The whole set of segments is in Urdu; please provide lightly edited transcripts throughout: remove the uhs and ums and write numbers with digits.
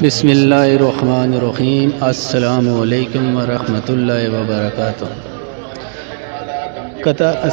بسم اللہ الرحمن الرحیم۔ السلام علیکم ورحمۃ اللہ وبرکاتہ۔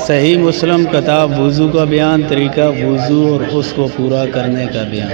صحیح مسلم کتاب وضو کا بیان، طریقہ وضو اور اس کو پورا کرنے کا بیان۔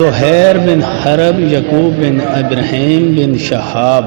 زہیر بن حرب، یعقوب بن ابراہیم بن شہاب،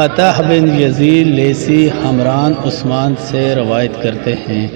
عطا بن یزید لیثی حمران عثمان سے روایت کرتے ہیں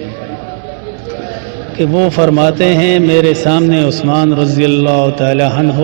کہ وہ فرماتے ہیں میرے سامنے عثمان رضی اللہ تعالی عنہ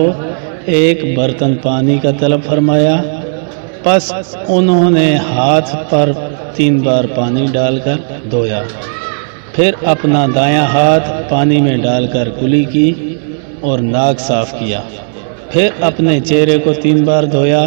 ایک برتن پانی کا طلب فرمایا، پس انہوں نے ہاتھ پر 3 بار پانی ڈال کر دھویا، پھر اپنا دایاں ہاتھ پانی میں ڈال کر کلی کی اور ناک صاف کیا، پھر اپنے چہرے کو 3 بار دھویا،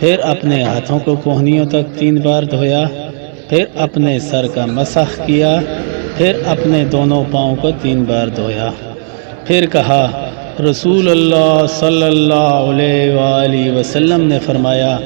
پھر اپنے ہاتھوں کو کوہنیوں تک 3 بار دھویا، پھر اپنے سر کا مسح کیا، پھر اپنے دونوں پاؤں کو 3 بار دھویا، پھر کہا رسول اللہ صلی اللہ علیہ وآلہ وسلم نے فرمایا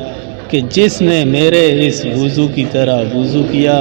کہ جس نے میرے اس وضو کی طرح وضو کیا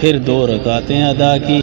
پھر 2 رکعتیں ادا کی،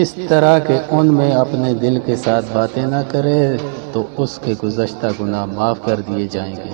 اس طرح کہ ان میں اپنے دل کے ساتھ باتیں نہ کرے تو اس کے گزشتہ گناہ معاف کر دیے جائیں گے۔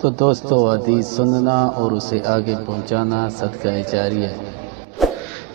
تو دوستو، حدیث سننا اور اسے آگے پہنچانا صدقہ جاریہ ہے۔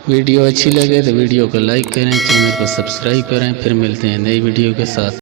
ویڈیو اچھی لگے تو ویڈیو کو لائک کریں، چینل کو سبسکرائب کریں، پھر ملتے ہیں نئی ویڈیو کے ساتھ۔